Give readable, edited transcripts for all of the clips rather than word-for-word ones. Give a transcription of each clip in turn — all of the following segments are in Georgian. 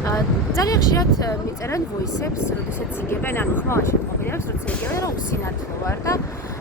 ძალიან ხშირად მიწერენ voice-ებს, როდესაც იგებენ, ანუ ხმოვან შემოქმედებს, როცა იგებენ, რომ სინათლე ვარ და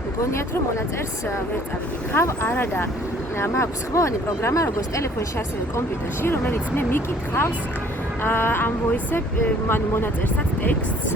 მგონიათ, რომ მონაწერს ვერ წავიკითხავ, არა და მაქვს ხმოვანი პროგრამა, როგორც ტელეფონში, ასევე კომპიუტერში, რომელიც მე მიკითხავს ამ voice-ებს, ანუ მონაწერსაც ტექსტს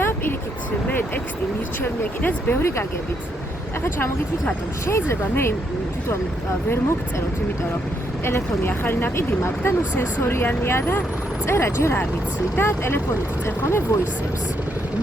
და პირიქით მე ტექსტი მირჩევნია კიდეც ბევრი გაგებით. ახლა ჩამოგითხრით რატომ? შეიძლება მე თვითონ ვერ მოგწეროთ, იმიტომ რომ ტელეფონი ახალი ნაკიდი მაქვს და სენსორიანია და წერა ჯერ არ ვიცი და ტელეფონით წერ ხოლმე voice-ებს.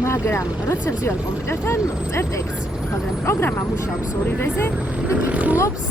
მაგრამ როცა ვზივარ კომპიუტერთან, წერ ტექსტს, მაგრამ პროგრამა მუშაობს ორივეზე და კითხულობს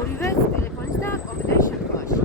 ორივე ტელეფონის და კომპიუტერის შემთხვევაში.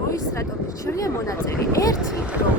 voice რატომ მირჩევნია მონაწერი? ერთი რომ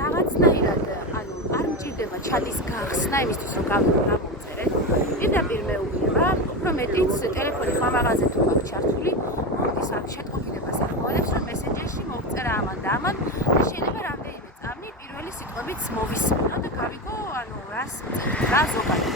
რაღაცნაირად, ანუ არ მჭირდება ჩატის გახსნა იმისთვის, რომ გამომწერეთ. პირდაპირ მეუბნება, უფრო მეტიც ტელეფონი ხმამაღაზე თუ აქვს ჩართული, მომდის ამ შეტყობინებას ახმოვანებს, რომ მესენჯერში მოგწერა ამან და ამან და შეიძლება რამდენიმე წამი პირველი სიტყვებიც მოვისმინო და გავიგო, ანუ რას წერთ, რა ზოგადად.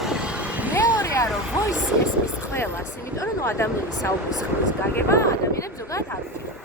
მეორეა, რომ voice ესმის ყველას, იმიტომ რომ ადამიანის საუბრის ხმის გაგება ადამიანებს ზოგადად არ უჭირდება.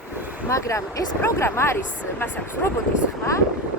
მაგრამ ეს პროგრამა არის, მას აქვს რობოტის ხმა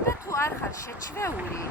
და თუ არ ხარ შეჩვეული,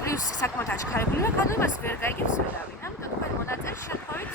პლუს საკმაოდ აჩქარებული და კანონი მას ვერ გაიგებს ვერავინ. ამიტომ თქვენი მონაწერი შემთხვევით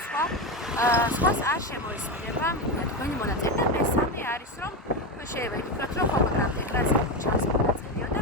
სხვას არ შემოისმინება თქვენი მონაწერი და მესამე არის, რომ შეიძლება იფიქროთ, რომ ხოლმე ამ ეკრანზე ჩანს მონაწერიო და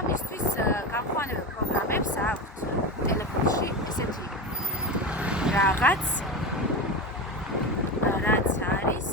ამისთვის გამხმოვანებელ პროგრამებს აქვთ ტელეფონში ესეთი რაღაც რაც არის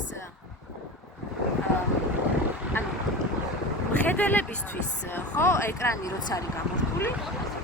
მხედველებისთვის, ხო, ეკრანი როცა არის გამორთული,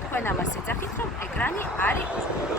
თქვენ ამას ეძახით, რომ ეკრანი არის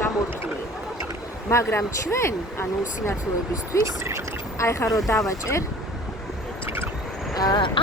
გამორთული. მაგრამ ჩვენ, ანუ სინათლეებისთვის, აი ხა რო დავაჭერ,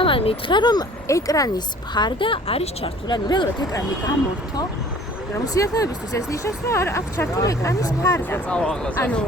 ამან მითხრა, რომ ეკრანის ფარდა არის ჩართული, ანუ რეალურად ეკრანი გამორთო, მაგრამ სინათლეებისთვის ეს ნიშნავს, რომ არ აქვს ჩართული ეკრანის ფარდა. ანუ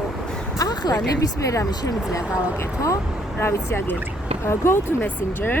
ახლა ნებისმიერ რამე შემიძლია გავაკეთო, რა ვიცი აგერ, go to messenger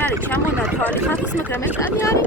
არის ჩამონათვალი ხალხის, მაგრამ ეკრანი არის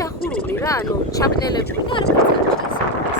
დახურული რა, ანუ ჩაბნელებული და არ არის ჩანს.